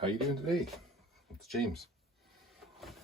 how you doing today? It's James,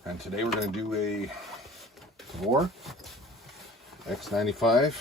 and today we're going to do a Tavor X95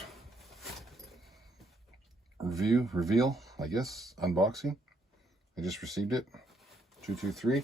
reveal, I guess, unboxing. I just received it, 223.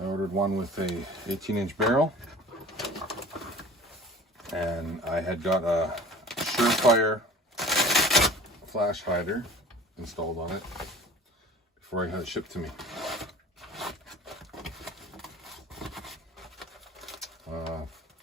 I ordered one with a 18-inch barrel, and I had got a Surefire flash hider installed on it before I had it shipped to me.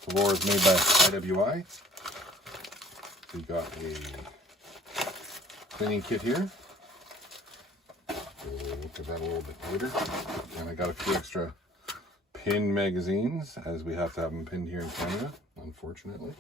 Tavor is made by IWI. We got a cleaning kit here. We'll look at that a little bit later. And I got a few extra pin magazines, as we have to have them pinned here in Canada, unfortunately.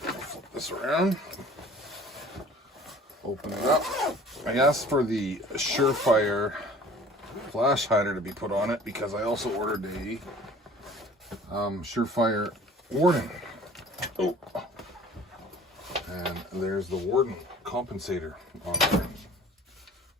Flip this around. Open it up. I asked for the Surefire flash hider to be put on it because I also ordered a Surefire warden. Oh, and there's the warden compensator on there.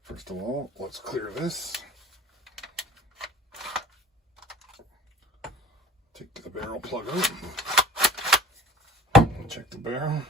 First of all, let's clear this. Take the barrel plug out. Check the barrel.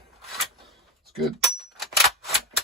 It's good.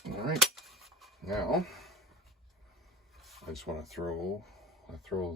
All right. Now, I just want to throw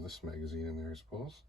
this magazine in there, I suppose.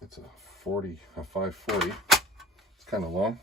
It's a 540. It's kind of long.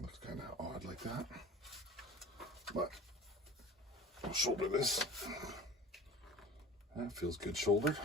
Looks kind of odd like that. But I'll shoulder this. That feels good shouldered.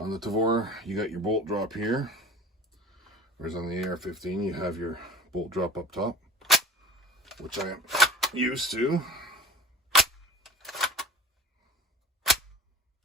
On the Tavor, you got your bolt drop here. Whereas on the AR-15, you have your bolt drop up top, which I am used to.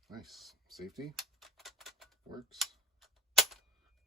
Nice. Safety. Works.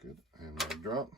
Good. And leg drop.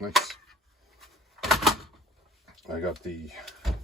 Nice. I got the... I'm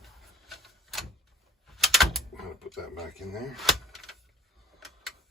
going to put that back in there.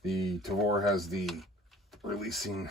The Tavor has the releasing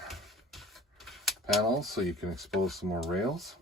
panels, so you can expose some more rails.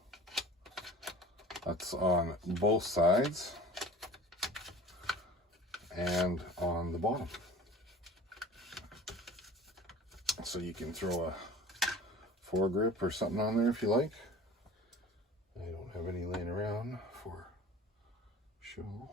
That's on both sides and on the bottom. So you can throw a foregrip or something on there if you like. I don't have any laying around for show.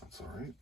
That's all right.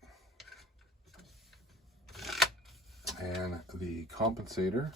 And the compensator,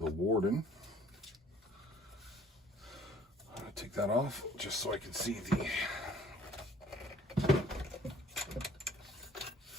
the warden. I'm going to take that off just so I can see the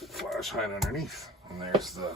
flash hider underneath. And there's the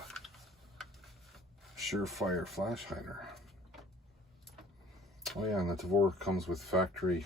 Surefire flash hider. Oh yeah, and the Tavor comes with factory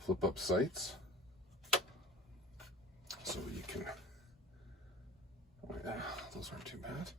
flip-up sights. So you can... Oh yeah, those aren't too bad.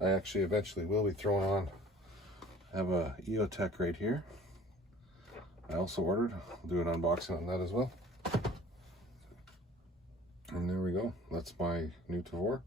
I actually eventually will be throwing on... I have a EOTech right here. I also ordered. I'll do an unboxing on that as well. And there we go. That's my new Tavor.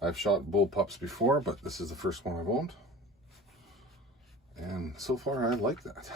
I've shot bullpups before, but this is the first one I've owned. And so far, I like that.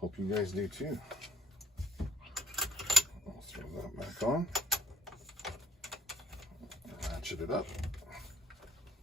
Hope you guys do too. I'll throw that back on. Ratchet it up.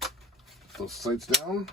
Put those sights down.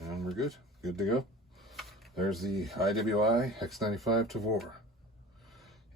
And we're good. Good to go. There's the IWI X95 Tavor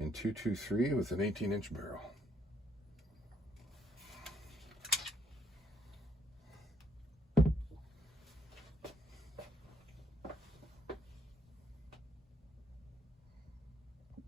in 223 with an 18-inch barrel.